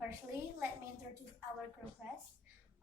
Firstly, let me introduce our group guests.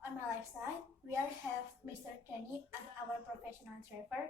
On my left side, we have Mr. Kenny as our professional driver,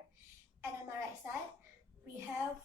and on my right side, we have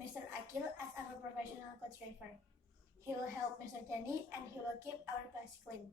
Mr. Akil as our professional co-driver. He will help Mr. Kenny and he will keep our bus clean.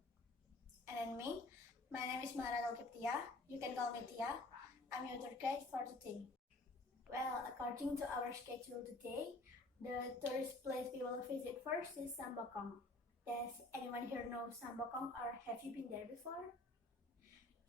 And then me, my name is Marano Kiptia. You can call me Tia. I'm your tour guide for today. Well, according to our schedule today, the tourist place we will visit first is Sambokong. Does anyone here know Sambokong or have you been there before?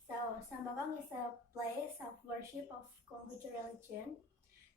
So, Sambokong is a place of worship of Konghucu religion.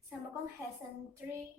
Sambokong has a 3.5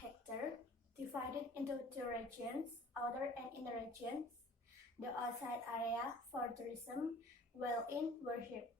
hectare divided into two regions, outer and inner regions. The outside area for tourism, while in worship.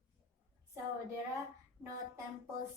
So there are no temples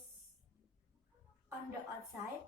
on the outside.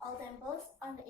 All temples on the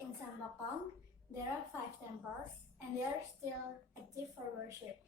in Sambokong. There are 5 temples and they are still active for worship.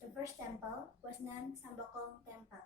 The first temple was named Sambokong Temple.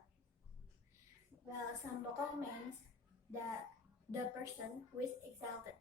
Well, Sambokong means the person who is exalted,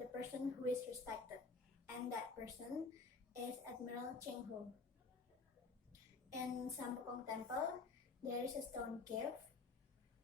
the person who is respected, and that person is Admiral Cheng Ho. In Sambokong Temple, there is a stone cave,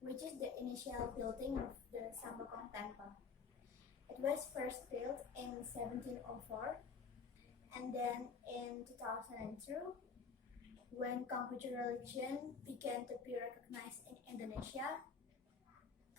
which is the initial building of the Sambokong Temple. It was first built in 1704, and then in 2002, when Konghucu religion began to be recognized in Indonesia,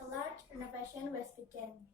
a large renovation was begun.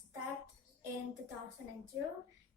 Start in 2002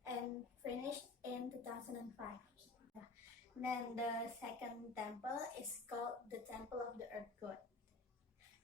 and finished in 2005. Then the second temple is called the Temple of the Earth God.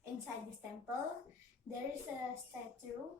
Inside this temple, there is a statue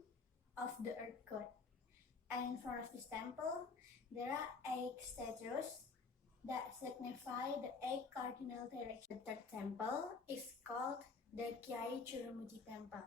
of the Earth God. And in front of this temple, there are 8 statues that signify the 8 cardinal directions. The third temple is called the Kiai Jurumuji Temple.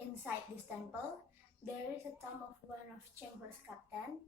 Inside this temple, there is a tomb of one of Cheng Ho's captain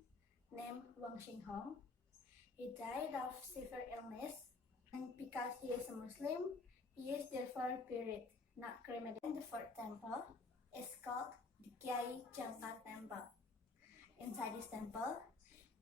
named Wang Xinghong. He died of severe illness, and because he is a Muslim, he is therefore buried, not cremated. And the fourth temple is called the Kiai Jangkar Temple. Inside this temple,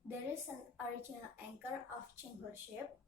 there is an original anchor of Cheng Ho ship,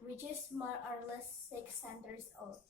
which is more or less 6 centuries old.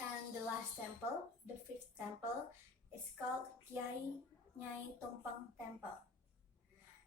And the last temple, the fifth temple, is called Kiai Nyai Tumpang Temple.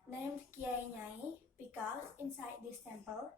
Named Kiai Nyai because inside this temple,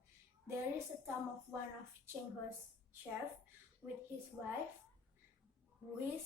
there is a tomb of one of Cheng Ho's chef with his wife, who is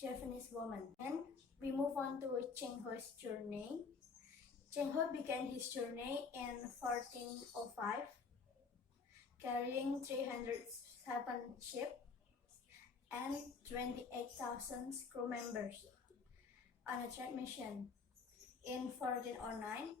Japanese woman. And we move on to Cheng Ho's journey. Cheng Ho began his journey in 1405, carrying 307 ships and 28,000 crew members on a trade mission. In 1409,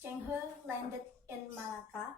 Cheng Ho landed in Malacca,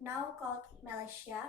now called Malaysia.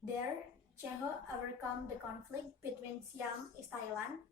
There, Cheng Ho overcome the conflict between Siam is Thailand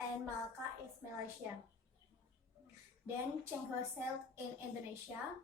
and Malacca is Malaysia. Then Cheng Ho sailed in Indonesia.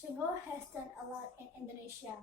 Cheng Ho has done a lot in Indonesia,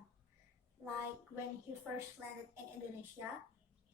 like when he first landed in Indonesia,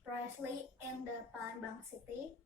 precisely in the Palembang city.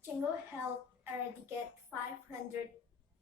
Cheng Ho helped eradicate 500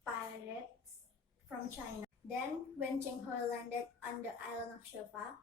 pirates from China. Then, when Cheng Ho landed on the island of Java,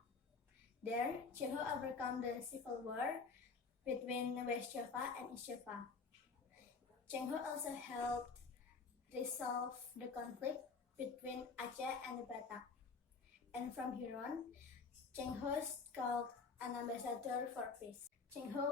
there Cheng Ho overcome the civil war between West Java and East Java. Cheng Ho also helped resolve the conflict between Aceh and the Batak. And from here on, Cheng Ho is called an ambassador for peace. Cheng Ho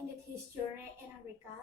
ended his journey in Africa.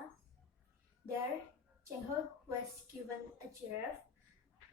There, Cheng Ho was given a giraffe,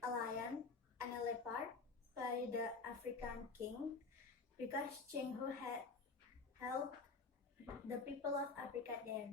a lion, and a leopard by the African king because Cheng Ho had helped the people of Africa there,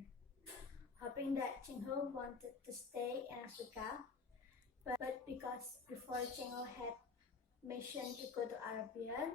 hoping that Cheng Ho wanted to stay in Africa, but because before Cheng Ho had mission to go to Arabia,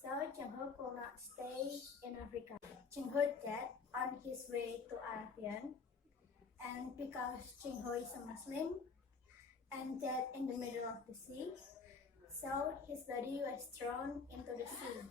so Cheng Ho could not stay in Africa. Cheng Ho died on his way to Arabia, and because Cheng Ho is a Muslim and died in the middle of the sea, so his body was thrown into the sea.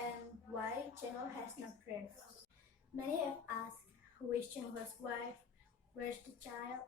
And why Cheng Ho has no grave? Many have asked who is Chingho's wife, where's the child,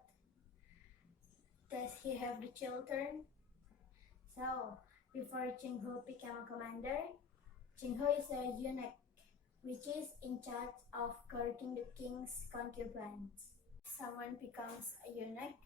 does he have the children? So, before Chingho became a commander, Chingho is a eunuch, which is in charge of guarding the king's concubines. Someone becomes a eunuch,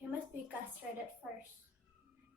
he must be castrated first.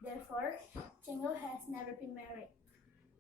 Therefore, Chingho has never been married.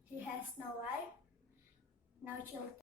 He has no wife, no children.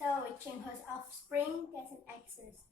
So, Chingho's offspring doesn't exist.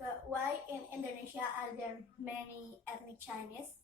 But why in Indonesia are there many ethnic Chinese?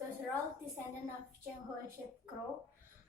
Those are all descendants of Chingho ship crew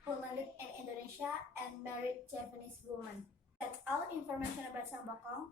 who landed in Indonesia and married Japanese women. That's all information about Sambokong.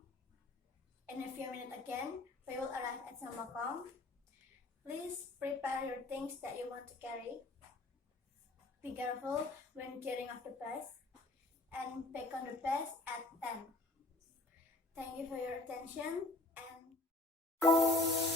In a few minutes again, we will arrive at Sambokong. Please prepare your things that you want to carry. Be careful when getting off the bus and back on the bus at 10. Thank you for your attention and